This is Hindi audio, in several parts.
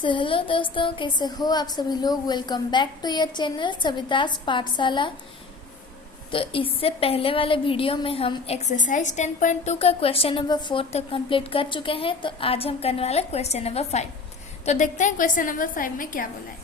हेलो दोस्तों, कैसे हो आप सभी लोग। Welcome back to your channel Savita's Pathshala. तो इससे पहले वाले वीडियो में हम एक्सरसाइज 10.2 का क्वेश्चन नंबर 4 तक कंप्लीट कर चुके हैं। तो आज हम करने वाले क्वेश्चन नंबर 5। तो देखते हैं क्वेश्चन नंबर 5 में क्या बोला है।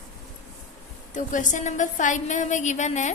तो क्वेश्चन नंबर 5 में हमें गिवन है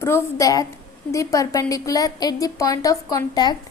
prove that the perpendicular at the point of contact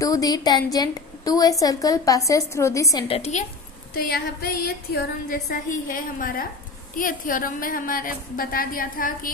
to the tangent to a circle passes through the centre. ठीक है, तो यहाँ पे ये थ्योरम जैसा ही है हमारा। ठीक है, थ्योरम में हमारे बता दिया था कि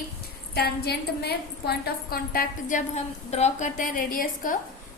टेंजेंट में पॉइंट ऑफ कांटेक्ट जब हम ड्रॉ करते हैं रेडियस का,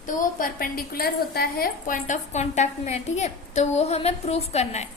तो वो परपेंडिकुलर होता है पॉइंट ऑफ कांटेक्ट में। ठीक है, तो वो हमें प्रूफ करना है।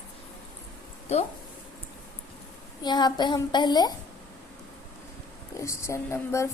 तो यहाँ पे हम पहले क्वेश्चन नंबर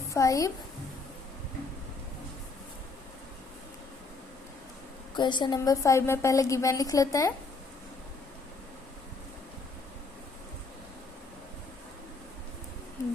5 में पहले गिवन लिख लेते हैं।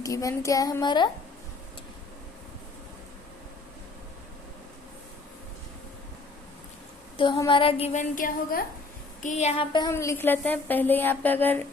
गिवन क्या है हमारा, तो हमारा गिवन क्या होगा कि यहाँ पे हम लिख लेते हैं पहले। यहाँ पे अगर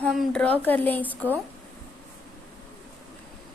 हम ड्रॉ कर लें इसको,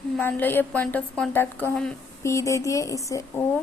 मान लो ये पॉइंट ऑफ कांटेक्ट को हम P दे दिए, इसे O,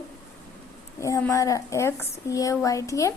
ये हमारा X, ये Y। ठीक है,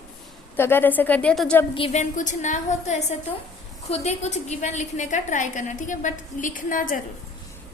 तो अगर ऐसे कर दिया तो जब गिवन कुछ ना हो तो ऐसे तो खुद ही कुछ गिवन लिखने का ट्राई करना। ठीक है, बट लिखना जरूर।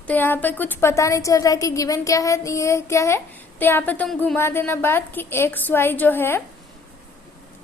तो यहाँ पे कुछ पता नहीं चल रहा है कि गिवन क्या है, ये क्या है। तो यहाँ पे तुम घुमा देना बात कि एक्स वाई जो है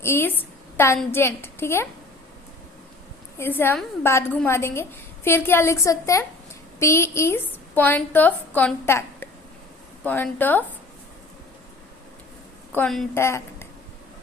इज टांजेंट। ठीक है, इसे हम बात घुमा देंगे। फिर क्या लिख सकते हैं, P is point of contact, point of contact.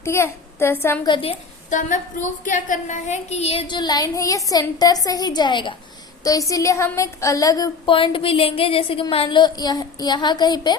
ठीक है, तो ऐसे हम कर दिए। तो हमें प्रूफ क्या करना है कि ये जो लाइन है ये सेंटर से ही जाएगा। तो इसीलिए हम एक अलग पॉइंट भी लेंगे, जैसे कि मान लो यहाँ कहीं पे,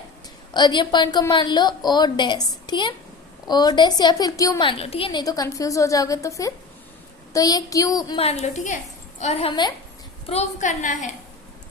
और ये पॉइंट को मान लो O डैश। ठीक है, O डैश या फिर Q मान लो। ठीक है, नहीं तो कंफ्यूज हो जाओगे तो फिर, तो ये Q मान लो। ठीक है, और हमें प्रूव करना है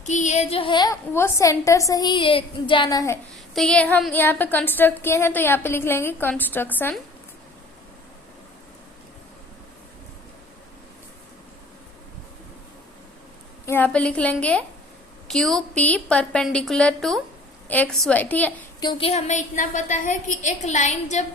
कि ये जो है वो सेंटर से ही ये जाना है। तो ये हम यहाँ पे कंस्ट्रक्ट किए हैं, तो यहाँ पे लिख लेंगे कंस्ट्रक्शन। यहाँ पे लिख लेंगे QP परपेंडिकुलर टू XY। ठीक है, क्योंकि हमें इतना पता है कि एक लाइन जब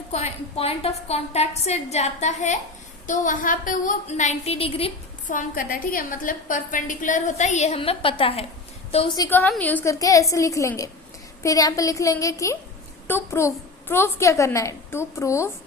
पॉइंट ऑफ कांटेक्ट से जाता है तो वहां पे वो 90 डिग्री फॉर्म करता है। ठीक है, मतलब परपेंडिकुलर होता है, ये हमें पता है। तो उसी को हम यूज करके ऐसे लिख लेंगे। फिर यहाँ पे लिख लेंगे कि टू प्रूव, प्रूफ क्या करना है, to prove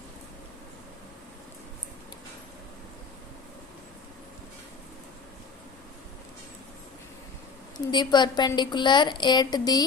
the perpendicular at the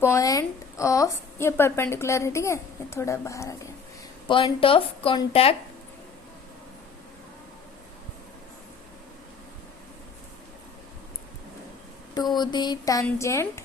point of, ये perpendicular है। ठीक है, ये थोड़ा बाहर आ गया, point of contact to the tangent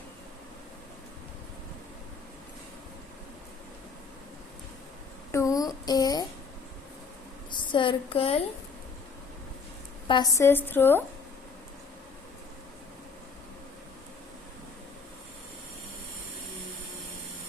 to a circle passes through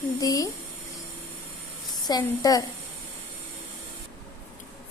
the centre.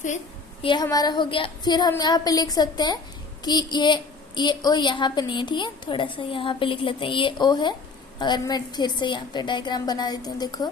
फिर ये हमारा हो गया। फिर हम यहाँ पे लिख सकते हैं कि ये O यहाँ पे नहीं है। ठीक है, थोड़ा सा यहाँ पे लिख लेते हैं, ये O है। अगर मैं फिर से यहाँ पे डायग्राम बना देती हूँ, देखो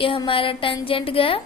ये हमारा टेंजेंट गया,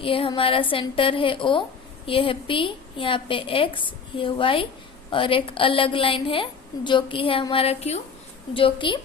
ये हमारा सेंटर है O, ये है P, यहाँ पे X, ये Y, और एक अलग लाइन है जो कि है हमारा Q, जो कि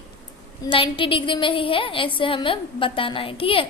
90 डिग्री में ही है, ऐसे हमें बताना है। ठीक है,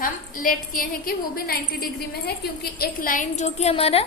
हम लेट किए हैं कि वो भी 90 डिग्री में है, क्योंकि एक लाइन जो कि हमारा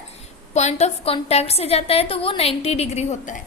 पॉइंट ऑफ कांटेक्ट से जाता है तो वो 90 डिग्री होता है।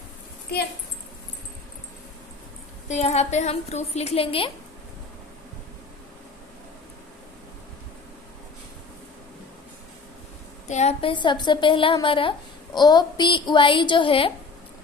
ठीक है, तो यहाँ पे हम प्रूफ लिख लेंगे। तो यहाँ पे सबसे पहला हमारा OPY जो है,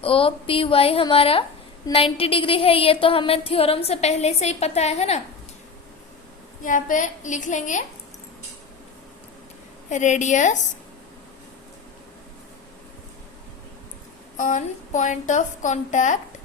OPY हमारा 90 डिग्री है। ये तो हमें थ्योरम से पहले से ही पता है ना। यहाँ पे लिख लेंगे radius on point of contact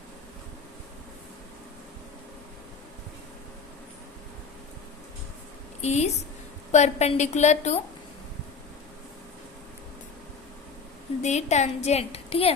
is perpendicular to the tangent, ठीक है,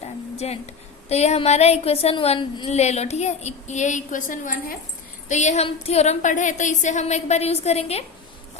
टेंजेंट। तो ये हमारा इक्वेशन 1 ले लो, ठीक है, ये इक्वेशन 1 है। तो ये हम थ्योरम पढ़े हैं तो इसे हम एक बार यूज करेंगे,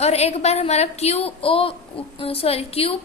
और एक बार हमारा क्यू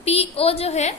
पी ओ जो है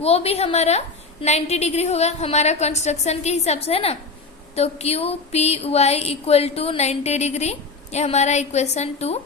वो भी हमारा 90 डिग्री होगा हमारा कंस्ट्रक्शन के हिसाब से, है ना। तो Q P Y equal to 90 degree, ये हमारा इक्वेशन 2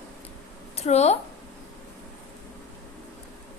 थ्रो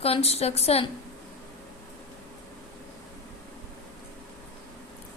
कंस्ट्रक्शन,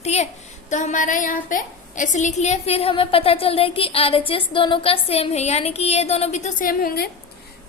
ठीक है। तो हमारा यहाँ पे ऐसे लिख लिया। फिर हमें पता चल रहा है कि RHS दोनों का सेम है, यानी कि ये दोनों भी तो सेम होंगे।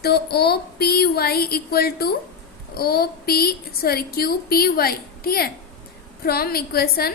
तो OPY इक्वल टू QPY, ठीक है, फ्रॉम इक्वेशन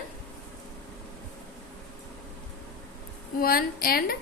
1 एंड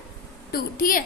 2, ठीक है।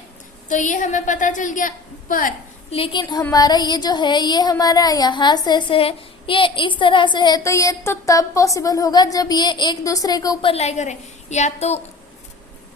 तो ये हमें पता चल गया, पर लेकिन हमारा ये जो है ये हमारा यहाँ से है, ये इस तरह से है। तो ये तो तब पॉसिबल होगा जब ये एक दूसरे के ऊपर लाई करे, या तो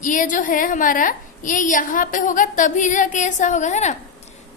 ये जो है हमारा ये यहाँ पे होगा तभी जाके ऐसा होगा, है ना।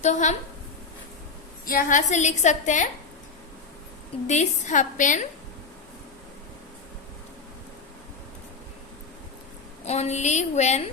तो हम यहाँ से लिख सकते हैं this happen only when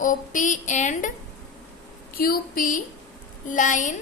OP and QP line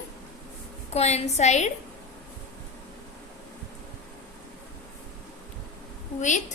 coincide with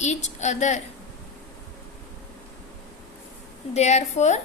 each other, therefore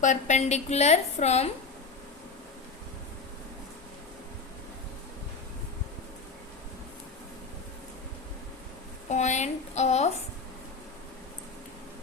perpendicular from point of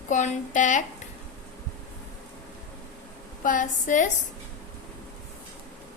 contact passes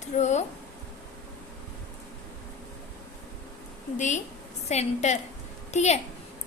through the center, ठीक है।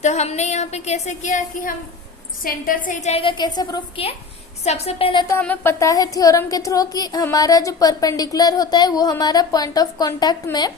तो हमने यहाँ पे कैसे किया कि हम सेंटर से ही जाएगा, कैसे प्रूफ किया। सबसे पहले तो हमें पता है थ्योरम के थ्रू कि हमारा जो परपेंडिकुलर होता है वो हमारा पॉइंट ऑफ कांटेक्ट में,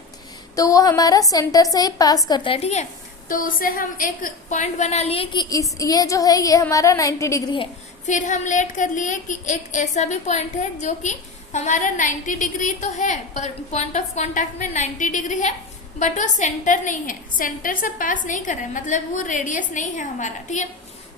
तो वो हमारा सेंटर से ही पास करता है, ठीक है। तो उसे हम एक पॉइंट बना लिए कि ये जो है ये हमारा 90 डिग्री है। फिर हम लेट कर लिए कि एक ऐसा भी पॉइंट है जो कि हमारा 90 डिग्री तो है, पर पॉइंट ऑफ कांटेक्ट में 90 डिग्री है, बट वो सेंटर नहीं है, सेंटर से पास नहीं कर रहा है, मतलब वो रेडियस नहीं है हमारा, ठीक है।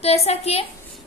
तो ऐसा किए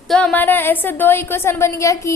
तो हमारा ऐसे दो इक्वेशन बन गया कि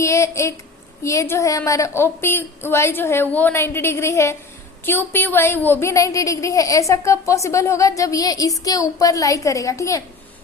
ये जो है हमारा OPY जो है वो 90 डिग्री है, QPY वो भी 90 डिग्री है। ऐसा कब पॉसिबल होगा, जब ये इसके ऊपर लाई करेगा, ठीक है,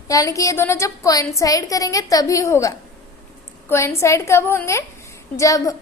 यानी कि ये दोनों जब कोइंसाइड करेंगे तभी होगा। कोइंसाइड कब होंगे, जब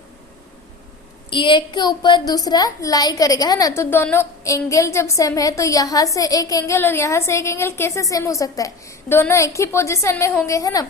एक के ऊपर दूसरा लाई करेगा, है ना। तो दोनों एंगल जब सेम है तो यहाँ से एक एंगल और यहाँ से एक एंगल कैसे सेम हो सकता है, दोनों एक ही पोजीशन में होंगे, है ना।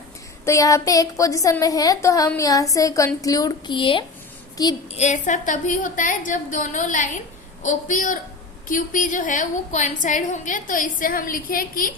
तो यहाँ पे एक पोजीशन में है, तो हम यहाँ से कंक्लूड किए कि ऐसा तभी होता है जब दोनों लाइन OP और QP जो है वो कोइंसाइड होंगे। तो इससे हम लिखे कि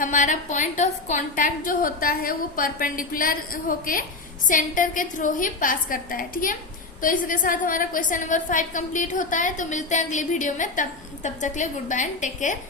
हमारा पॉइंट ऑफ कांटेक्ट जो होता है वो परपेंडिकुलर होके सेंटर के थ्रू ही पास करता है, ठीक है। तो इसके साथ हमारा क्वेश्चन नंबर 5 कंप्लीट होता है। तो मिलते हैं अगली वीडियो में, तब तक के लिए goodbye and take care.